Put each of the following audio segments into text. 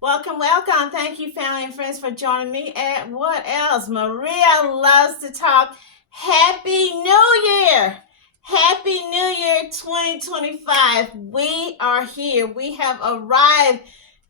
Welcome, welcome. Thank you, family and friends, for joining me at What Else? Maria loves to talk. Happy New Year! Happy New Year 2025. We are here. We have arrived,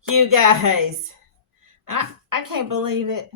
you guys. I can't believe it.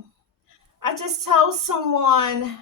I just told someone,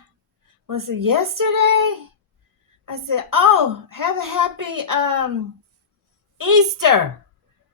was it yesterday? I said, oh, have a happy Easter.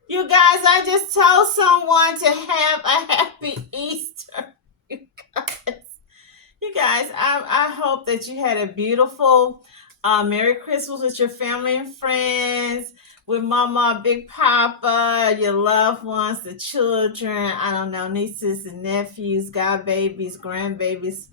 You guys, I just told someone to have a happy Easter. You guys, I hope that you had a beautiful Merry Christmas with your family and friends, with Mama, Big Papa, your loved ones, the children, I don't know, nieces and nephews, godbabies, grandbabies,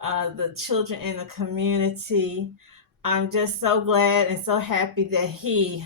the children in the community. I'm just so glad and so happy that he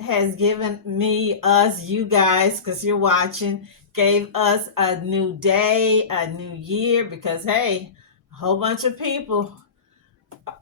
has given me, us, you guys, because you're watching, gave us a new day, a new year, because hey, a whole bunch of people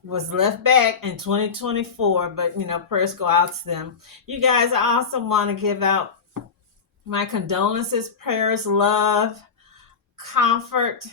was left back in 2024, but prayers go out to them. You guys, I also want to give out my condolences, prayers, love, comfort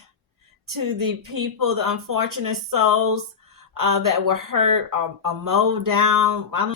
to the people, the unfortunate souls that were hurt or mowed down.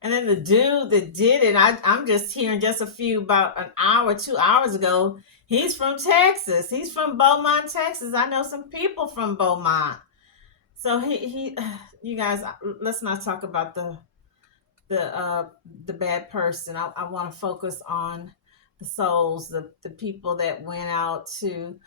And then the dude that did it, I'm just hearing just a few about an hour, 2 hours ago. He's from Texas. He's from Beaumont, Texas. I know some people from Beaumont. So he you guys, let's not talk about the bad person. I want to focus on the souls, the people that went out to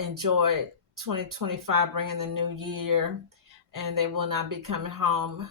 enjoy 2025, bringing the new year, and they will not be coming home.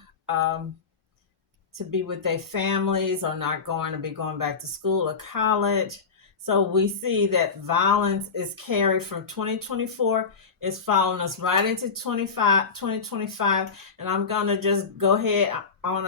To be with their families, or not going to be going back to school or college. So we see that violence is carried from 2024. It's following us right into 2025. And I'm going to just go ahead on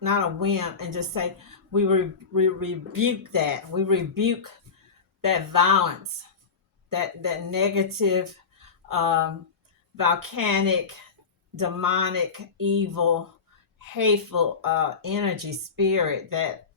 not a whim, and just say we rebuke that. We rebuke that violence, that negative, um, volcanic, demonic, evil, hateful energy, spirit that,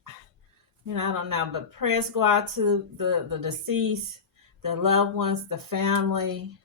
I don't know. But prayers go out to the deceased, the loved ones, the family,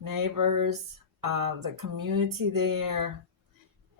neighbors, the community there,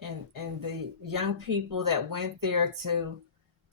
and the young people that went there to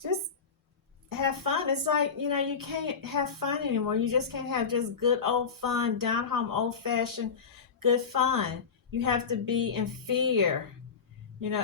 just have fun. It's like, you can't have fun anymore. You just can't have just good old fun, down home, old fashioned good fun. You have to be in fear,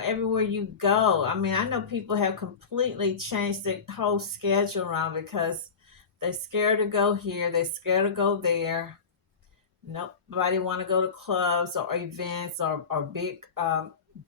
everywhere you go. I mean, I know people have completely changed their whole schedule around because they're scared to go here, they're scared to go there. Nobody want to go to clubs or events or big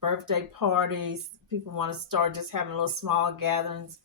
birthday parties. People want to start just having little small gatherings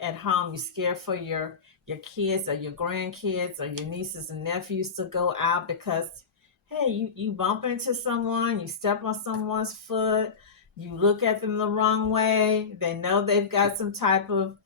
at home. You're scared for your kids or your grandkids or your nieces and nephews to go out because, hey, you bump into someone, you step on someone's foot, you look at them the wrong way. They know they've got some type of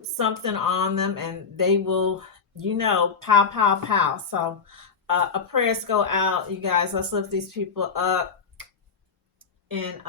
something on them, and they will, pow, pow, pow. So a prayers go out, you guys. Let's lift these people up in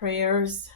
prayers,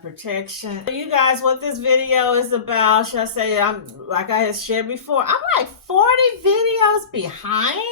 protection. So you guys, what this video is about, should I say, I'm like I had shared before, I'm like 40 videos behind.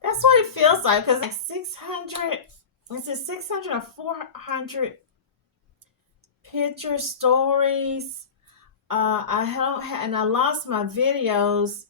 That's what it feels like, because like 600, is it 600 or 400 picture stories? I don't have, and I lost my videos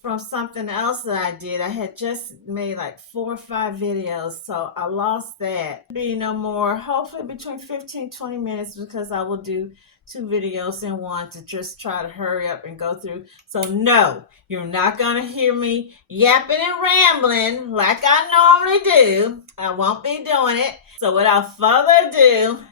from something else that I did. I had just made like 4 or 5 videos, so I lost that. Be no more, hopefully between 15-20 minutes, because I will do 2 videos in one to just try to hurry up and go through. So no, you're not gonna hear me yapping and rambling like I normally do. I won't be doing it. So without further ado,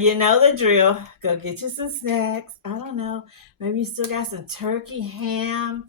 you know the drill. Go get you some snacks. I don't know. Maybe you still got some turkey, ham,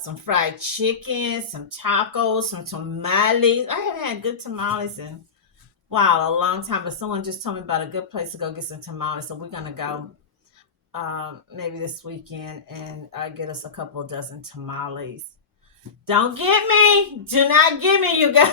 some fried chicken, some tacos, some tamales. I haven't had good tamales in, wow, a long time. But someone just told me about a good place to go get some tamales. So we're going to go maybe this weekend and get us a couple of dozen tamales. Don't get me. Do not get me, you guys.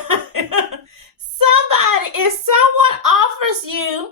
Somebody, if someone offers you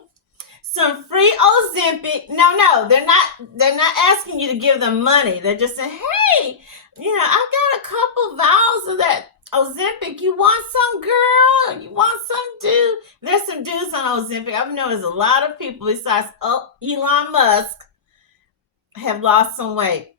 some free Ozempic. No, they're not asking you to give them money. They're just saying, hey, I got a couple vials of that Ozempic. You want some, girl? You want some, dude? There's some dudes on Ozempic. I've noticed a lot of people besides Elon Musk have lost some weight.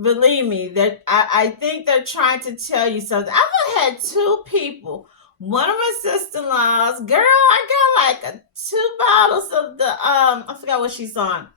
Believe me, that I think they're trying to tell you something. I've had two people. One of my sister-in-laws, girl, I got like 2 bottles of the I forgot what she's on.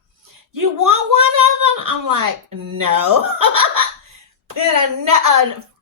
You want one of them? I'm like, no. Then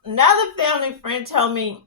another family friend told me,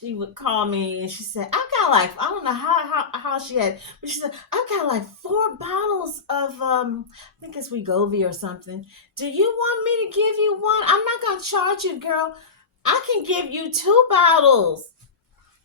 she would call me and she said, I got like, I don't know how she had, but she said, I got like 4 bottles of I think it's Wegovy or something. Do you want me to give you one? I'm not gonna charge you, girl. I can give you 2 bottles.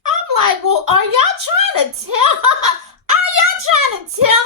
I'm like, well, are y'all trying to tell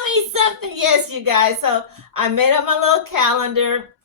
me something? Yes, you guys. So I made up my little calendar,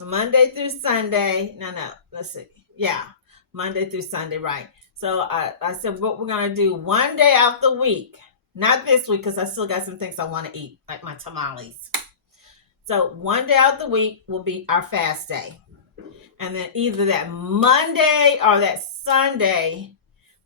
Monday through Sunday. No, let's see. Yeah, Monday through Sunday, right. So I said, what we're going to do one day out the week, not this week, because I still got some things I want to eat, like my tamales. So one day out the week will be our fast day. And then either that Monday or that Sunday,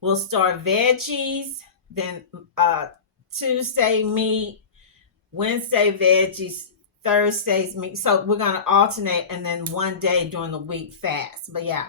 we'll start veggies, then Tuesday meat, Wednesday veggies, Thursdays meat. So we're going to alternate, and then one day during the week fast. But yeah.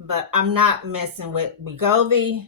But I'm not messing with Wegovy.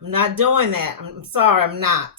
I'm not doing that. I'm sorry, I'm not.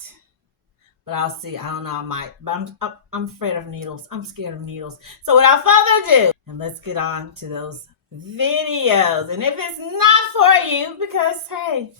But I'll see. I don't know. I might. But I'm afraid of needles. I'm scared of needles. So without further ado, and let's get on to those videos. And if it's not for you, because hey,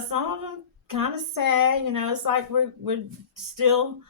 some of them kind of sad. It's like we're still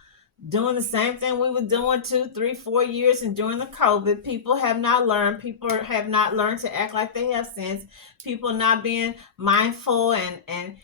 doing the same thing we were doing 2, 3, 4 years, and during the COVID, people have not learned. People have not learned to act like they have sense. People not being mindful and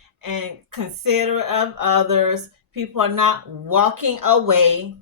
considerate of others. People are not walking away.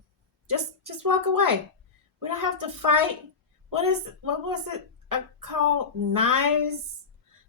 Just walk away. We don't have to fight. What was it called? Knives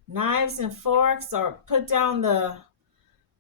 and forks, or put down I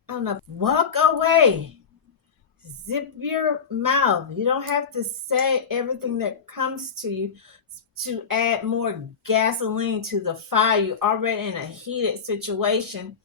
don't know. Walk away. Zip your mouth. You don't have to say everything that comes to you to add more gasoline to the fire. You're already in a heated situation.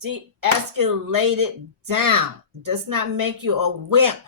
De-escalate it down. It does not make you a wimp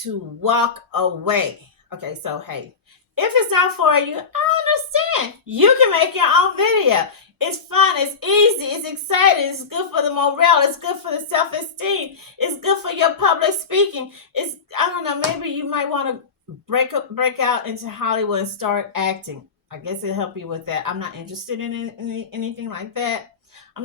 to walk away. Okay, so hey, if it's not for you, I understand. You can make your own video. It's fun, it's easy, it's exciting, it's good for the morale, it's good for the self-esteem, it's good for your public speaking. I don't know, maybe you might want to break out into Hollywood and start acting. I guess it'll help you with that. I'm not interested in anything like that. I'm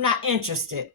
not interested.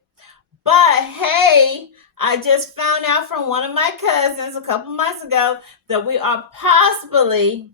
But hey, I just found out from one of my cousins a couple months ago that we are possibly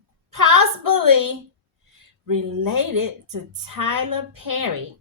related to Tyler Perry.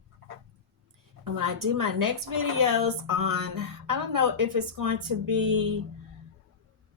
And when I do my next videos on, I don't know if it's going to be,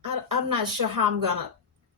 I'm not sure how I'm going to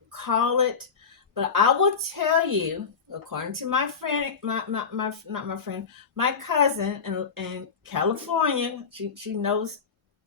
call it, but I will tell you, according to my friend, my cousin in California, she knows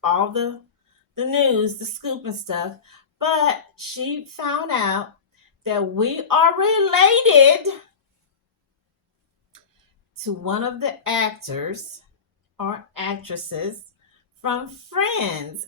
all the news, the scoop and stuff, but she found out that we are related to one of the actors or actresses from Friends.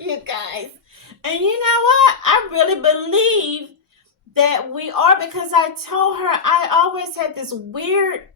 You guys. And you know what? I really believe that we are, because I told her I always had this weird,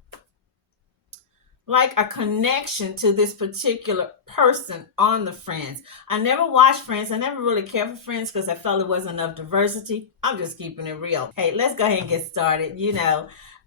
like a connection to this particular person on the Friends. I never watched Friends. I never really cared for Friends because I felt it wasn't enough diversity. I'm just keeping it real. Hey, let's go ahead and get started.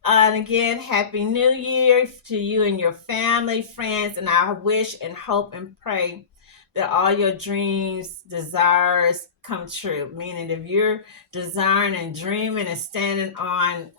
And again, Happy New Year to you and your family, friends. And I wish and hope and pray that all your dreams, desires come true. Meaning if you're desiring and dreaming and standing on,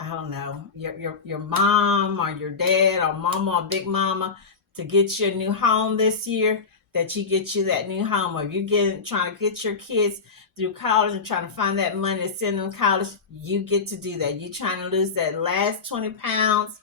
I don't know, your mom or your dad or mama or big mama to get you a new home this year, that you get you that new home. Or if you're trying to get your kids through college and trying to find that money to send them to college, you get to do that. You're trying to lose that last 20 pounds.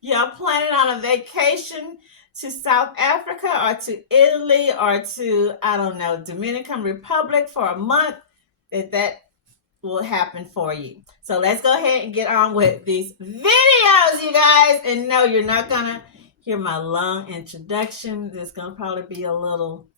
You're planning on a vacation to South Africa or to Italy or to, I don't know, Dominican Republic for a month, that will happen for you. So let's go ahead and get on with these videos, you guys. And no, you're not gonna hear my long introduction. There's gonna probably be a little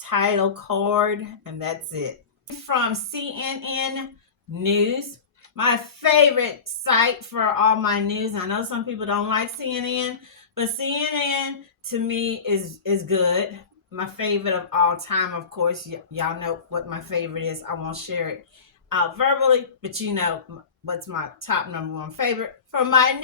title card, and that's it. From CNN News, my favorite site for all my news. I know some people don't like CNN, but CNN to me is good. My favorite of all time, of course. Y'all know what my favorite is. I won't share it out verbally, but you know what's my top number one favorite for my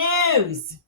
news.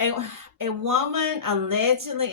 A, a woman allegedly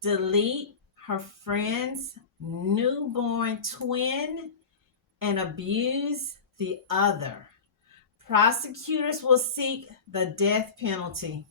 delete her friend's newborn twin and abuse the other. Prosecutors will seek the death penalty.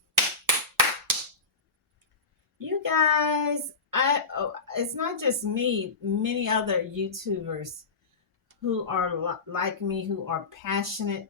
You guys, it's not just me, many other YouTubers who are like me, who are passionate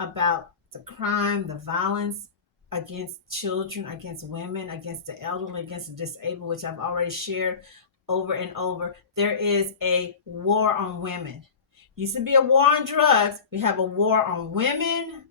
about the crime, the violence against children, against women, against the elderly, against the disabled, which I've already shared over and over. There is a war on women. Used to be a war on drugs. We have a war on women.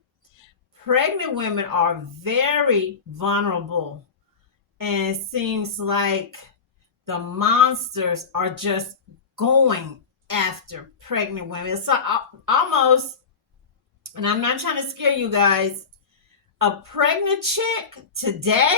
Pregnant women are very vulnerable, and it seems like the monsters are just going after pregnant women. So almost, and I'm not trying to scare you guys, a pregnant chick today,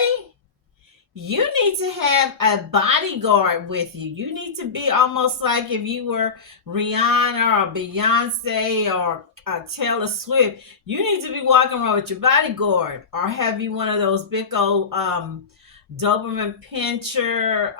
you need to have a bodyguard with you. You need to be almost like if you were Rihanna or Beyonce or Taylor Swift. You need to be walking around with your bodyguard, or have you one of those big old Doberman Pinscher,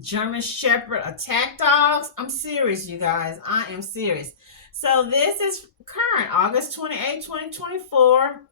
German Shepherd attack dogs. I'm serious, you guys. I am serious. So this is current, August 28, 2024.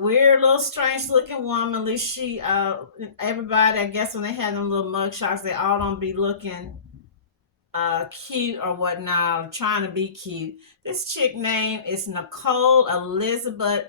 Weird little strange looking woman. At least she everybody, I guess when they have them little mug shots, they all don't be looking cute or whatnot, trying to be cute. This chick name is Nicole Elizabeth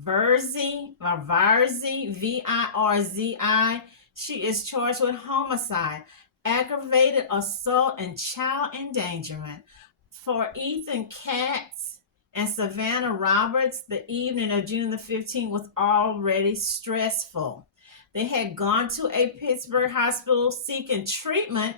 Virzi, or Virzi, Virzi. She is charged with homicide, aggravated assault, and child endangerment. For Ethan Katz and Savannah Roberts, the evening of June the 15th was already stressful. They had gone to a Pittsburgh hospital seeking treatment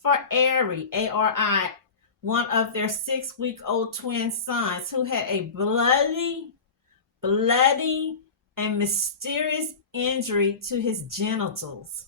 for Ari, one of their 6-week-old twin sons, who had a bloody, and mysterious injury to his genitals.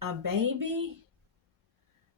A baby?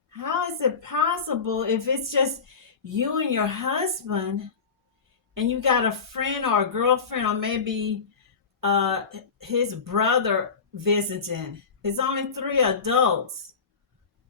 How is it possible if it's just you and your husband and you got a friend or a girlfriend or maybe his brother visiting? There's only 3 adults.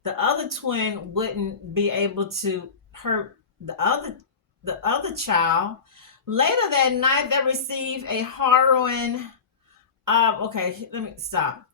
The other twin wouldn't be able to hurt the other child. Later that night, they received a harrowing. Okay, let me stop.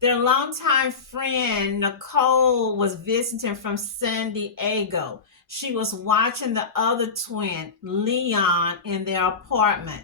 Their longtime friend Nicole was visiting from San Diego. She was watching the other twin, Leon, in their apartment.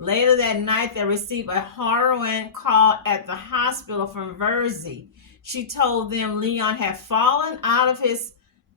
Later that night, they received a harrowing call at the hospital from Virzi. She told them Leon had fallen out of his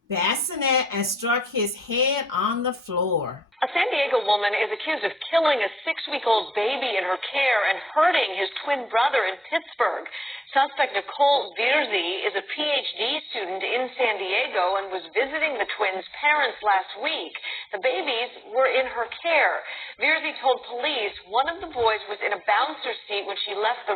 bassinet and struck his head on the floor. A San Diego woman is accused of killing a 6-week-old baby in her care and hurting his twin brother in Pittsburgh. Suspect Nicole Virzi is a PhD student in San Diego and was visiting the twins' parents last week. The babies were in her care. Virzi told police one of the boys was in a bouncer seat when she left the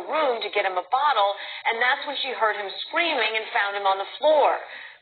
room to get him a bottle, and that's when she heard him screaming and found him on the floor.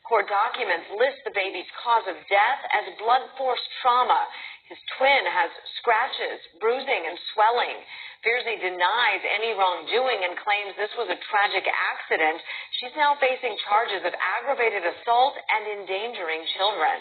Court documents list the baby's cause of death as blunt force trauma. His twin has scratches, bruising, and swelling. Virzi denies any wrongdoing and claims this was a tragic accident. She's now facing charges of aggravated assault and endangering children.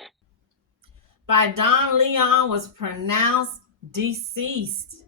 By dawn, Leon was pronounced deceased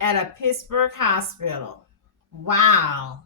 at a Pittsburgh hospital. Wow.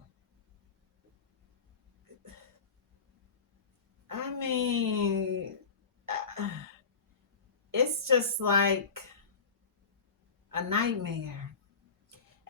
I mean, it's just like a nightmare.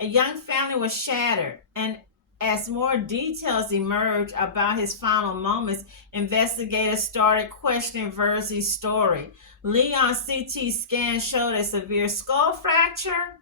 A young family was shattered, and as more details emerged about his final moments, investigators started questioning Virzi's story. Leon's CT scan showed a severe skull fracture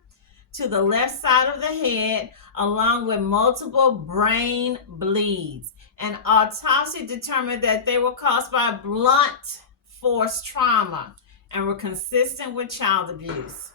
to the left side of the head, along with multiple brain bleeds. An autopsy determined that they were caused by blunt force trauma and were consistent with child abuse.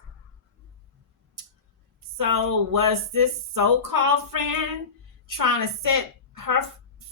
So, was this so called friend trying to set her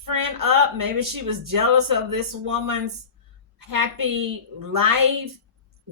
friend up? Maybe she was jealous of this woman's happy life,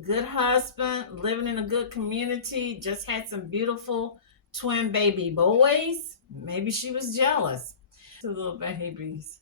good husband, living in a good community, just had some beautiful twin baby boys. Maybe she was jealous. Two little babies.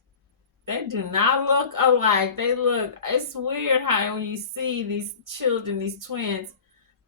They do not look alike. It's weird how when you see these children, these twins,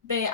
they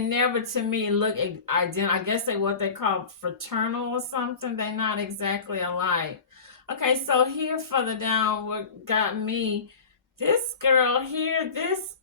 never to me look identical. I guess they what they call fraternal or something. They're not exactly alike. Okay, so here further down, what got me, this girl here, this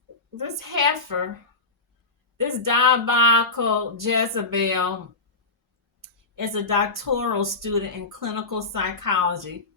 heifer, this diabolical Jezebel is a doctoral student in clinical psychology.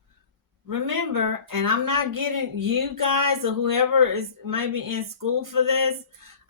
Remember, and I'm not getting you guys or whoever is maybe in school for this.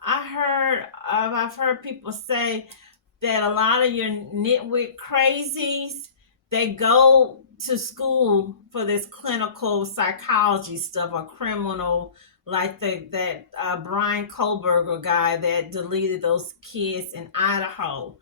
I've heard people say that a lot of your nitwit crazies, they go to school for this clinical psychology stuff or criminal, like that Brian Kohlberger guy that deleted those kids in Idaho.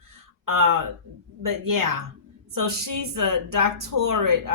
Uh, but yeah, so she's a doctorate.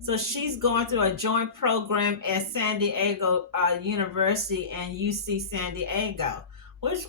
So she's going through a joint program at San Diego University and UC San Diego, which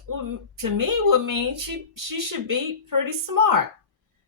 to me would mean she should be pretty smart.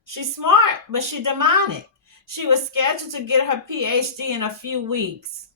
She's smart, but she demonic. She was scheduled to get her PhD in a few weeks.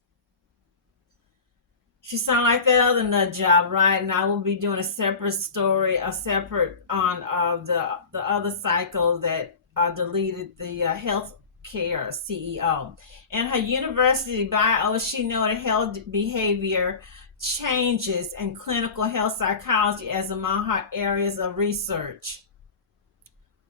She sound like that other nut job, right? And I will be doing a separate story, a separate on the other cycle that deleted the health care CEO. In her university bio, she noted health behavior changes and clinical health psychology as among her areas of research.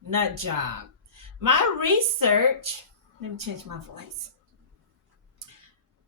Nut job. My research, let me change my voice.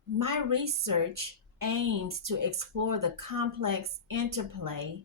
My research aims to explore the complex interplay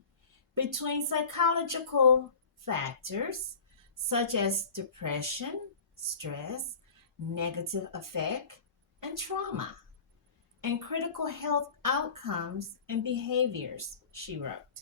between psychological factors such as depression, stress, negative affect, and trauma, and critical health outcomes and behaviors, she wrote.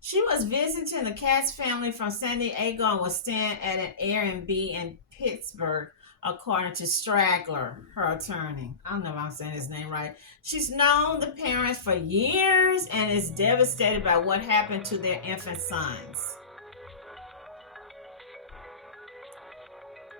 She was visiting the Katz family from San Diego and was staying at an Airbnb in Pittsburgh, according to Straggler, her attorney. I don't know if I'm saying his name right. She's known the parents for years and is devastated by what happened to their infant sons.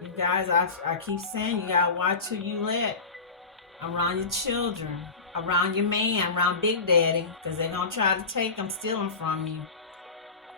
You guys, I keep saying you gotta watch who you let around your children, around your man, around Big Daddy, because they're gonna try to take them, steal them from you.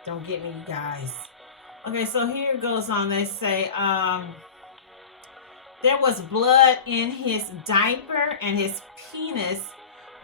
Don't get me, you guys. Okay, so here it goes on. They say there was blood in his diaper and his penis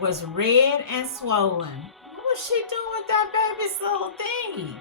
was red and swollen. What was she doing with that baby's little thingy?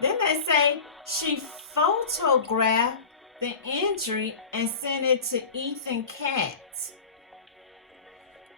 Then they say she photographed the injury and sent it to Ethan Katz.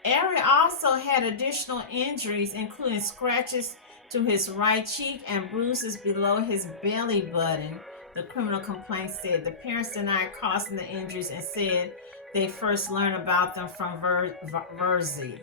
Ari also had additional injuries, including scratches to his right cheek and bruises below his belly button. The criminal complaint said the parents denied causing the injuries and said they first learned about them from Virzi.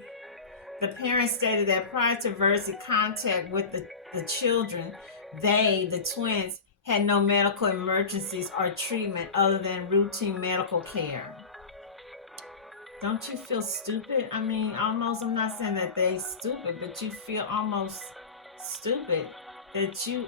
The parents stated that prior to Virzi contact with the children, they, the twins, had no medical emergencies or treatment other than routine medical care. Don't you feel stupid? I mean, almost, I'm not saying that they stupid, but you feel almost stupid that you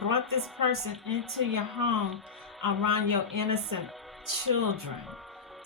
brought this person into your home around your innocent children.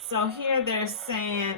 So here they're saying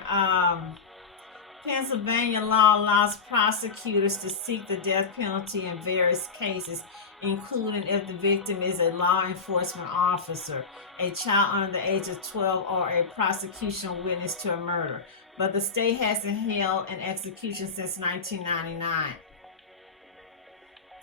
Pennsylvania law allows prosecutors to seek the death penalty in various cases, including if the victim is a law enforcement officer, a child under the age of 12, or a prosecution witness to a murder. but the state hasn't held an execution since 1999.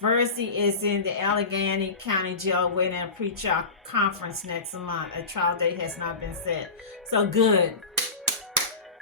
Virzi is in the Allegheny County Jail waiting a pre-trial conference next month. A trial date has not been set. So good.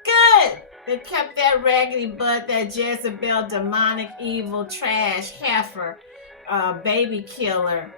Good! They kept that raggedy butt, that Jezebel, demonic, evil, trash, heifer, baby killer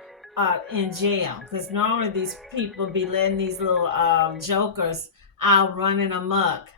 in jail. Because normally these people be letting these little jokers out running amok.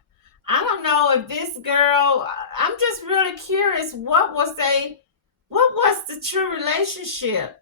I don't know if this girl, I'm just really curious, what was the true relationship?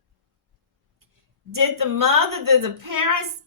Did the parents,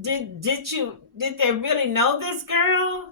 did they really know this girl?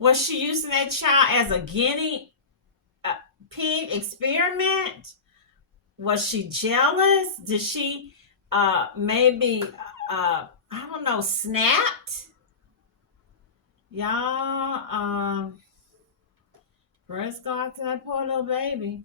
Was she using that child as a guinea pig experiment? Was she jealous? Did she maybe I don't know, snapped? Y'all, press God to that poor little baby.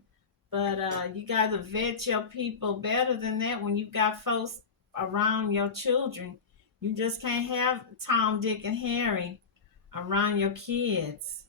But you gotta vet your people better than that when you got folks around your children. You just can't have Tom, Dick, and Harry around your kids.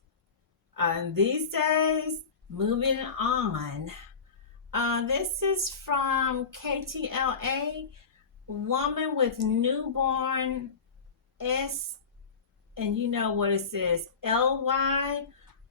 And these days, moving on. This is from KTLA. Woman with newborn S, and you know what it says, LY,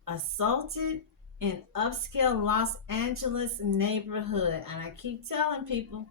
assaulted in upscale Los Angeles neighborhood. And I keep telling people,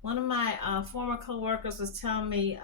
one of my former coworkers was telling me,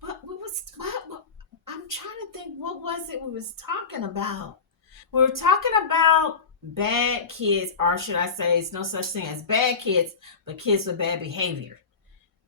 what I'm trying to think, what was it we was talking about? We were talking about bad kids, or should I say, it's no such thing as bad kids, but kids with bad behavior.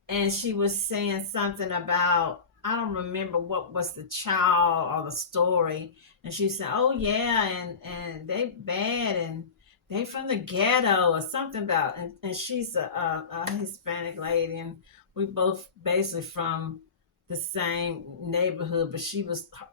And she was saying something about, I don't remember what was the child or the story. And she said, "Oh yeah, and they bad, and they from the ghetto or something about." And she's a Hispanic lady, and we both basically from the same neighborhood, but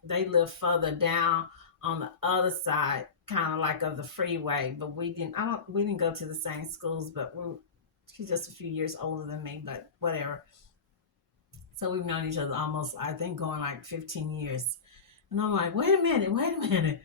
they live further down on the other side, kind of like of the freeway. But we didn't go to the same schools, but she's just a few years older than me, but whatever. So we've known each other almost, I think, going like 15 years. And I'm like, wait a minute.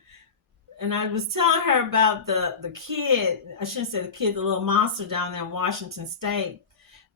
And I was telling her about the kid, I shouldn't say the kid, the little monster down there in Washington State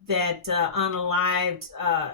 that unalived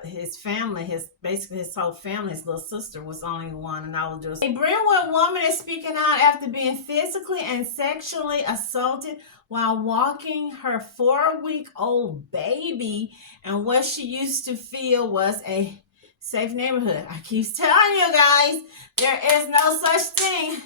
his family, basically his whole family. His little sister was only one, and I will just. A Brentwood woman is speaking out after being physically and sexually assaulted while walking her 4-week-old baby, and what she used to feel was a safe neighborhood. I keep telling you guys, there is no such thing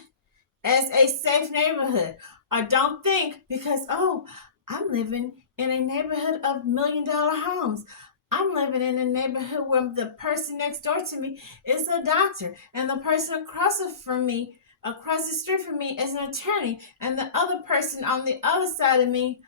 as a safe neighborhood. I don't think because, oh, I'm living in a neighborhood of $1 million homes. I'm living in a neighborhood where the person next door to me is a doctor, and the person across the street from me, is an attorney, and the other person on the other side of me,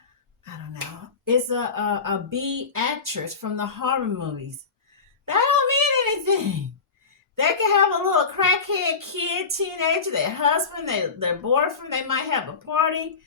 I don't know, is a B actress from the horror movies. That don't mean anything. They can have a little crackhead kid, teenager, their husband, their boyfriend. They might have a party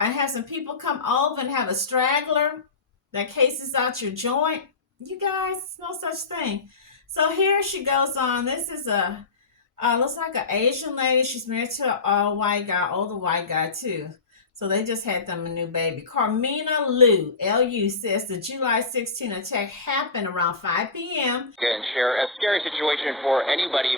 and have some people come over and have a straggler that cases out your joint. You guys, no such thing. So here she goes on. This is looks like an Asian lady. She's married to an older white guy too. So they just had them a new baby. Carmina Lu, Lu, says the July 16 attack happened around 5 p.m. And share a scary situation for anybody,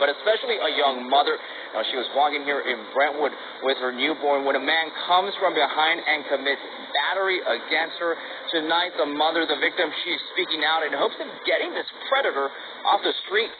but especially a young mother. Now, she was walking here in Brentwood with her newborn when a man comes from behind and commits battery against her. Tonight, the mother, the victim, she's speaking out in hopes of getting this predator off the street.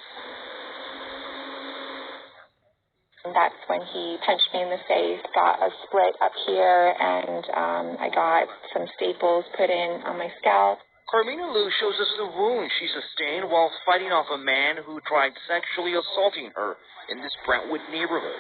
That's when he punched me in the face, got a split up here, and I got some staples put in on my scalp. Carmina Lu shows us the wound she sustained while fighting off a man who tried sexually assaulting her in this Brentwood neighborhood.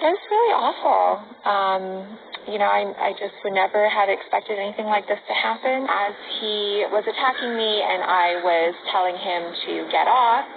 It was really awful. I just would never have expected anything like this to happen. As he was attacking me and I was telling him to get off,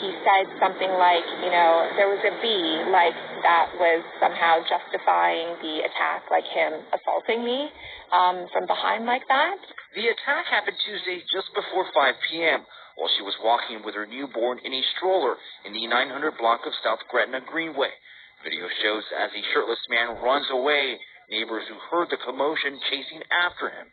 he said something like, there was a B, like that was somehow justifying the attack, like him assaulting me from behind like that. The attack happened Tuesday just before 5 p.m. while she was walking with her newborn in a stroller in the 900 block of South Gretna Greenway. Video shows as the shirtless man runs away, neighbors who heard the commotion chasing after him.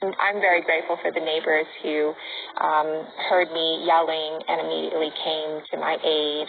I'm very grateful for the neighbors who heard me yelling and immediately came to my aid,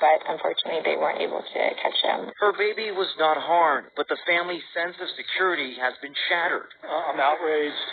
but unfortunately they weren't able to catch him. Her baby was not harmed, but the family's sense of security has been shattered. I'm outraged,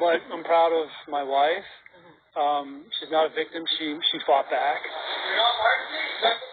but I'm proud of my wife. She's not a victim. She fought back.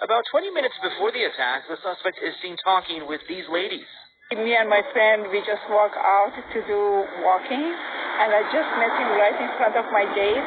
About 20 minutes before the attack, the suspect is seen talking with these ladies. Me and my friend, we just walk out to do walking, and I just met him right in front of my gate.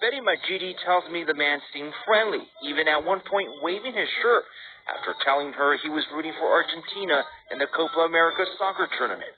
Betty Majidi tells me the man seemed friendly, even at one point waving his shirt after telling her he was rooting for Argentina in the Copa America soccer tournament.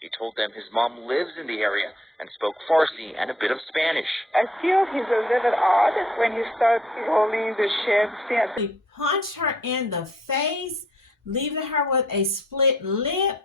He told them his mom lives in the area and spoke Farsi and a bit of Spanish. I feel he's a little odd when he starts rolling the shit. He punched her in the face, leaving her with a split lip,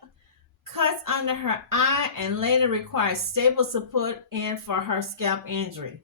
cuts under her eye, and later required stable support in for her scalp injury.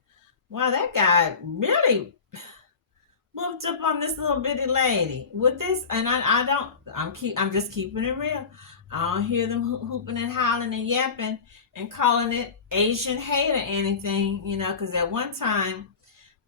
Wow, that guy really whooped up on this little bitty lady with this, and I'm just keeping it real. I don't hear them hooping and howling and yapping and calling it Asian hate or anything, because at one time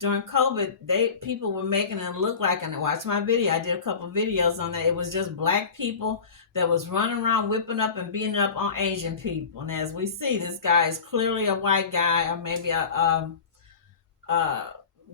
during COVID, people were making it look like, and watch my video, I did a couple videos on that, it was just black people that was running around whipping up and beating up on Asian people. And as we see, this guy is clearly a white guy or maybe a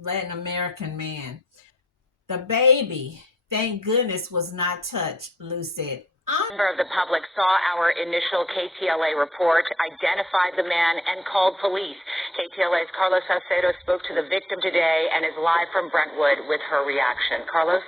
Latin American man. The baby, thank goodness, was not touched, Lou said. A member of the public saw our initial KTLA report, identified the man, and called police. KTLA's Carlos Salcedo spoke to the victim today and is live from Brentwood with her reaction. Carlos?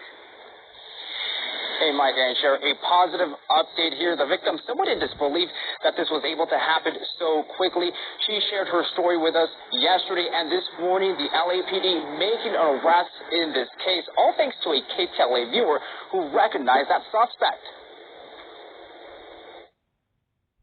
Hey, Mike, and share a positive update here. The victim, somewhat in disbelief that this was able to happen so quickly. She shared her story with us yesterday, and this morning the LAPD making an arrest in this case, all thanks to a KTLA viewer who recognized that suspect.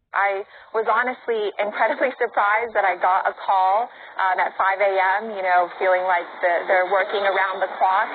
I was honestly incredibly surprised that I got a call at 5 a.m., feeling like they're working around the clock.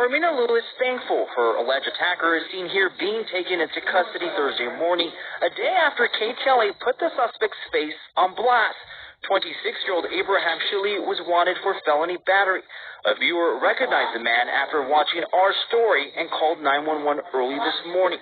Carmina Lu is thankful her alleged attacker is seen here being taken into custody Thursday morning, a day after KTLA put the suspect's face on blast. 26-year-old Abraham Shili was wanted for felony battery. A viewer recognized the man after watching our story and called 911 early this morning.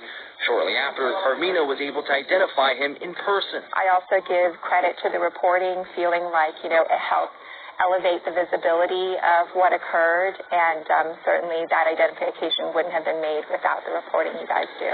Shortly after, Carmina was able to identify him in person. I also give credit to the reporting, feeling like, it helped elevate the visibility of what occurred, and certainly that identification wouldn't have been made without the reporting you guys do.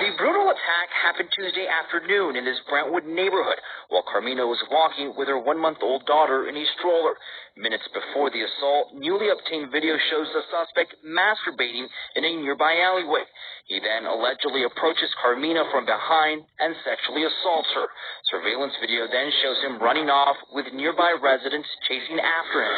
The brutal attack happened Tuesday afternoon in this Brentwood neighborhood while Carmina was walking with her one-month-old daughter in a stroller. Minutes before the assault, newly obtained video shows the suspect masturbating in a nearby alleyway. He then allegedly approaches Carmina from behind and sexually assaults her. Surveillance video then shows him running off with nearby residents chasing after him.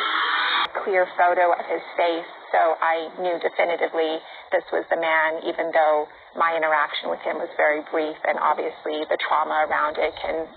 Clear photo of his face, so I knew definitively this was the man, even though my interaction with him was very brief, and obviously the trauma around it can,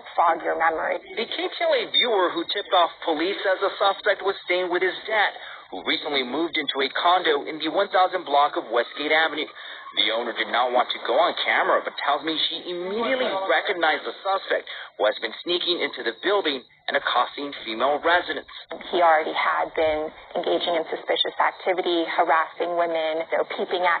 fog your memory. The KTLA viewer who tipped off police says the suspect was staying with his dad, who recently moved into a condo in the 1000 block of Westgate Avenue. The owner did not want to go on camera, but tells me she immediately recognized the suspect, who has been sneaking into the building and accosting female residents. He already had been engaging in suspicious activity, harassing women, peeping at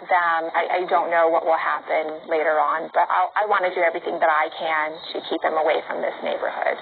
them. I don't know what will happen later on, but I want to do everything that I can to keep him away from this neighborhood.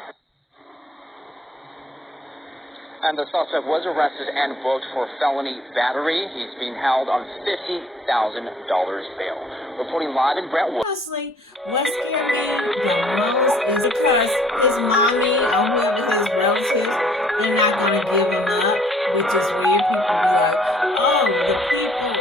And the suspect was arrested and booked for felony battery. He's being held on $50,000 bail. Reporting live in Brentwood. Honestly, what scared me the most is because his mommy or whoever his relatives, they're not going to give him up, which is weird. People be like, oh, the people,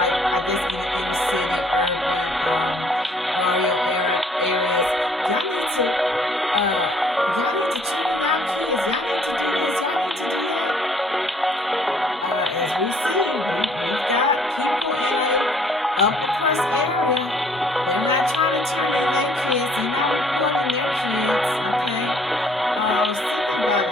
like I guess in the inner city, urban, rural areas, y'all need to train our kids. Y'all need to do this. Y'all need to do that. As we see, we've got people in upper crust area. They're not trying to turn in their kids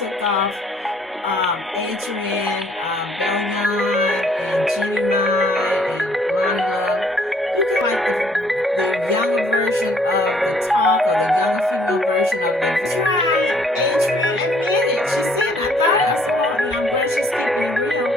took off Adrian, Bellion, and Jeannie Mai, and Lonnie Love. You get like the younger version of the talk, or the younger female version of the. That's right. Adrian admitted. She said, I thought, I said, well, I'm glad she's keeping it real.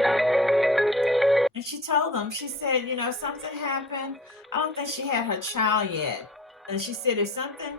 And she told them, she said, something happened. I don't think she had her child yet. And she said, if something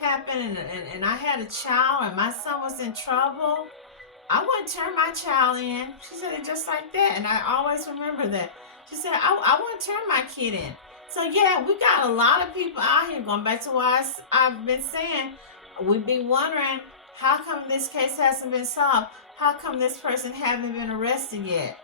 happened and I had a child and my son was in trouble, I wouldn't turn my child in. She said it just like that. And I always remember that. She said, I wouldn't turn my kid in. So, yeah, we got a lot of people out here, going back to what I've been saying. We'd be wondering, how come this case hasn't been solved? How come this person haven't been arrested yet?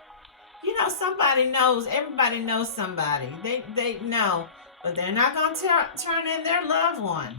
Somebody knows. Everybody knows somebody. They know. But they're not going to turn in their loved one.